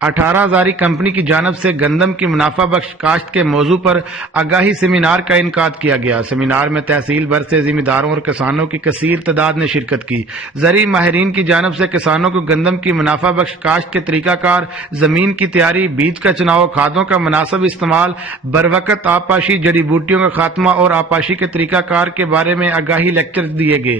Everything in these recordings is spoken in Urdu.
18,000 کمپنی کی جانب سے گندم کی منافع بخش کاشت کے موضوع پر آگاہی سیمینار کا انعقاد کیا گیا۔ سیمینار میں تحصیل بھر سے ذمہ داروں اور کسانوں کی کثیر تعداد نے شرکت کی۔ زرعی ماہرین کی جانب سے کسانوں کو گندم کی منافع بخش کاشت کے طریقہ کار، زمین کی تیاری، بیج کا چناؤ، کھادوں کا مناسب استعمال، بروقت آبپاشی، جڑی بوٹیوں کا خاتمہ اور آبپاشی کے طریقہ کار کے بارے میں آگاہی لیکچر دیے گئے۔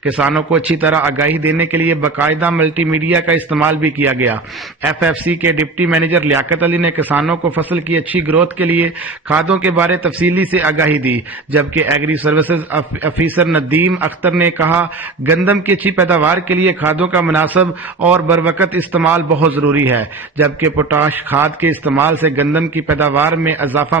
کسانوں کو اچھی طرح آگاہی دینے کے لیے باقاعدہ ملٹی میڈیا کا استعمال بھی کیا گیا۔ ایف ایف سی کے ڈپٹی مینیجر لیاقت علی نے کسانوں کو فصل کی اچھی گروتھ کے لیے کھادوں کے بارے تفصیلی سے آگاہی دی، جبکہ agri services officer Nadeem Akhtar نے کہا گندم کی اچھی پیداوار کے لیے کھادوں کا مناسب اور بروقت استعمال بہت ضروری ہے، جبکہ پوٹاش کھاد کے استعمال سے گندم کی پیداوار میں اضافہ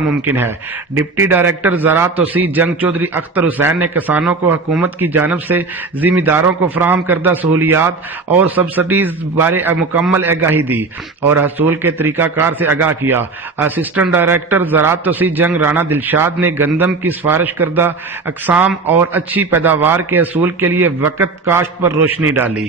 ممکن ہے۔ ڈپٹی ڈائریکٹر زراعت توسیع جنگ چودھری اختر حسین نے کسانوں کو حکومت کی جانب سے ذمہ داروں کو فراہم کردہ سہولیات اور سبسڈیز بارے مکمل آگاہی دی اور حصول کے طریقہ کار سے آگاہ کیا۔ اسسٹنٹ ڈائریکٹر زراعت توسیع جنگ رانا دلشاد نے گندم کی سفارش کردہ اقسام اور اچھی پیداوار کے حصول کے لیے وقت کاشت پر روشنی ڈالی۔